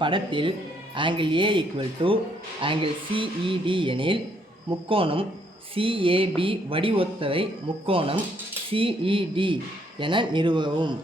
படத்தில் angle A = angle CED எனில் முக்கோணம் CAB வடிவொத்தவை முக்கோணம் CED என நிறுவவும்.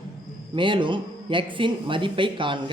மேலும் x இன் மதிப்பை காண்க.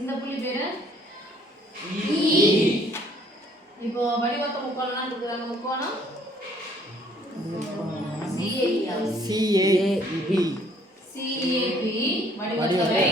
இந்த புள்ளி பேரு இப்போ வடிவத்த முக்கோணம் கொடுக்குறாங்க. முக்கோணம் CAB வடிவத்தை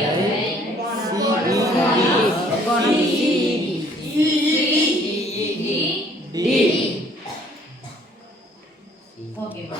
ஓகேப்பா.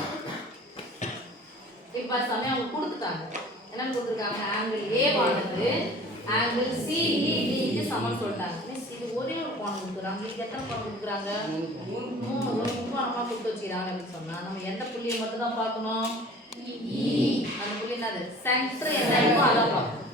இப்போ சமயம் அவங்க கொடுத்துட்டாங்க. என்ன கொடுத்துருக்காங்க? ஆங்கிள் A ஆனது ஆங்கிள் CED க்கு சமம் சொல்லிட்டாங்க. இது ஒரே ஒரு கோணம் கொடுக்குறாங்க. இது எத்தனை கோணம் கொடுக்குறாங்க? 3 ஒரு முக்கோணமா கொடுத்து வச்சுக்கிறாங்க அப்படின்னு சொன்னா நம்ம எந்த புள்ளியை மட்டும் தான் பார்க்கணும்? அந்த புள்ளி என்னது? சென்டர் எங்க இருக்கோ அதான் பார்க்கணும்.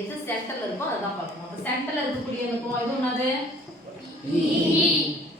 எது சென்டர்ல இருக்கோ அதான் பார்க்கணும். அப்ப சென்டர்ல இருக்கக்கூடிய அந்த கோணம் இது என்னது?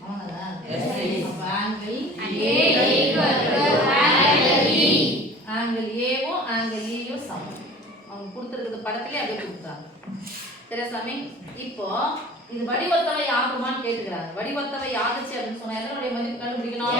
அவ்வளவுதான். அப்ப ஆங்கிள் ஆங்கிள் ஏவும் ஆங்கிள் ஈயும் சமம். அவங்க கொடுத்துருக்கிறது படத்திலே அப்படியே கொடுத்தாங்க. தெரசாமி, இப்போ இது வடிவத்தவை ஆகுமான்னு கேட்டுக்கிறாங்க. வடிவத்தவை ஆகுச்சு அப்படின்னு சொன்னா எதனுடைய மதிப்பு கண்டுபிடிக்கணும்?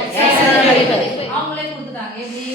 அவங்களே கொடுத்துட்டாங்க. எப்படி?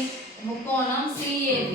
முக்கோணம் CAB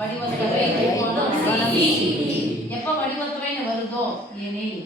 வடிவத்தவை முக்கோணம் CE எப்ப வடிவத்தவைன்னு வருதோ எனில்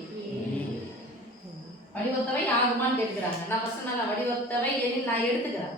வடிவத்தவை ஆகுமான்னு கேட்கிறாங்க. நான் ஃபர்ஸ்ட் நான் வடிவத்தவை எனில் நான் எடுத்துக்கிறேன்.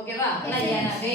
ஓகேவா? எனவே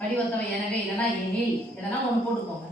வடிவத்தவை எனவே இல்லைன்னா எனில் இதெல்லாம் ஒன்று போட்டுக்கோங்க.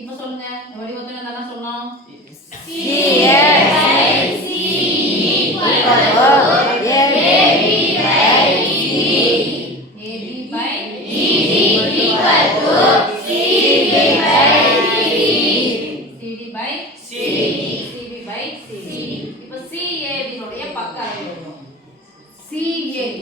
இப்போ சொல்லுங்க, வடிவத்தவை என்னன்னா சொல்லணும்?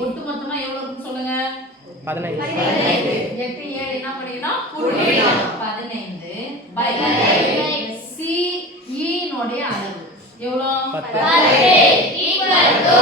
ஒட்டுமொத்தமா எவ்வளவு இருக்குன்னு சொல்லுங்க. 15. 8 7 என்ன பண்ணினா 15 பை CE னுடைய அளவு எவ்வளவு? 10 ஈக்குவல் டு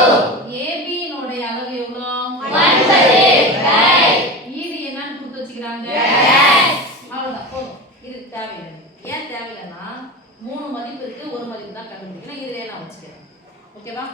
AB னுடைய அளவு எவ்வளவு? 9 பை ED என்னன்னு கொடுத்து வச்சிருக்காங்க. அவ்வளவுதான் போதும். இது தேவையில்லை. ஏன் தேவையில்லைன்னா 3 மதிப்பு இருக்கு, ஒரு மதிப்பு தான் கண்டுபிடிக்கணும். இதுலயே நான் வச்சுக்கிறேன். ஓகேவா?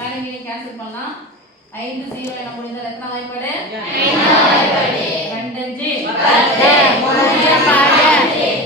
மேலே நீங்க கேன்சல் பண்ணலாம். 5 0 என முடிந்தால் எத்தனை வாய்ப்பாடு? 2 5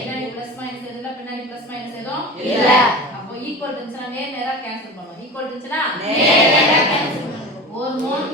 பின்னாடி பிளஸ் மைனஸ் எதுல? பின்னாடி பிளஸ் மைனஸ் எதுவும் இல்ல. அப்போ ஈக்குவல் இருந்துச்சுனா நேரா கேன்சல் பண்ணுவோம். ஈக்குவல் இருந்துச்சுனா நேரா கேன்சல் பண்ணுவோம். ஒரு 3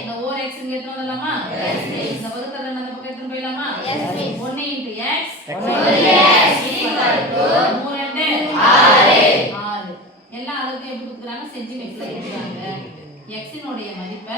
இந்த ஒரு x இங்க எடுத்து வரலாமா? இந்த வகுத்தல அந்த பக்கம் எடுத்து போயிடலாமா? 1 * x 1x = 3 2 6 எல்லா அளவுக்கு எப்படி கொடுக்குறாங்க? சென்டிமீட்டர்ல கொடுக்குறாங்க. x னுடைய மதிப்பை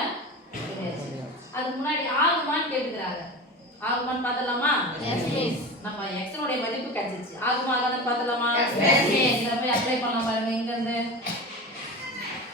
அதுக்கு முன்னாடி ஆகுமான்னு கேட்டுக்கிறாங்க. ஆகுமான்னு பார்த்தலாமா? Yes miss. நம்ம x னுடைய மதிப்பு கிடைச்சிச்சு. ஆகுமா ஆகாதான்னு பார்த்தலாமா? Yes miss. இத போய் அப்ளை பண்ணலாம் பாருங்க. இங்க இருந்து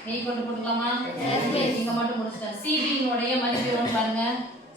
மெய் கொண்டு போட்டுக்கலாமா? Yes miss. இங்க மட்டும் முடிச்சிட்டேன். CB னுடைய மதிப்பு எவ்வளவு பாருங்க.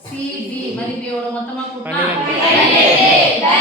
CB மதிப்பு எவ்வளவு மொத்தமா கூட்டினா 12 பை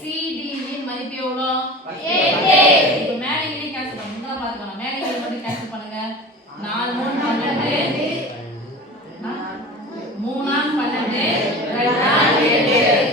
CD இன் மதிப்பு எவ்வளவு? 8. இப்போ மேலே இங்க கேன்சல் பண்ணுங்க. இங்க பாத்துக்கலாம். மேலே இங்க மட்டும் கேன்சல் பண்ணுங்க. 4 3 12 3 12 2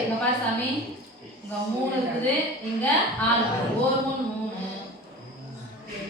இங்க பாரு சாமி. இங்க 3 இருக்குது, இங்க 6. ஒரு 3 3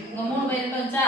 இங்க 3 பை 2 வந்துச்சா?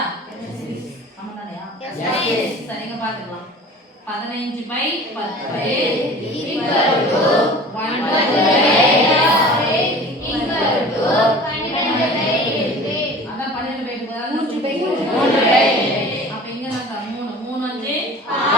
ஆமா தானயா? எஸ். சரிங்க பாத்துக்கலாம். 15 by 10 equal to 1 by 8 equal to 12 by 8. அத 12 பை 8 3 பை 3. அப்ப இங்க நான் 3 3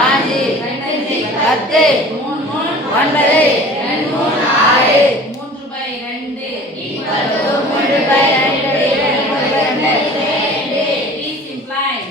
5 5 2 5 10 3 3 9 2 3 6 3 by 2 equal to 3 by 2 3 by 2 This implies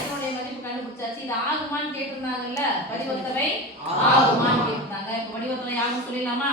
இதனுடைய மதிப்பு கண்டுபிடிச்சாச்சு. இது ஆகுமான்னு கேட்டிருந்தாங்கல்ல, வடிவத்தவை ஆகுமான்னு கேட்டிருந்தாங்க. இப்போ வடிவத்தவை ஆகும் சொல்லிடலாமா?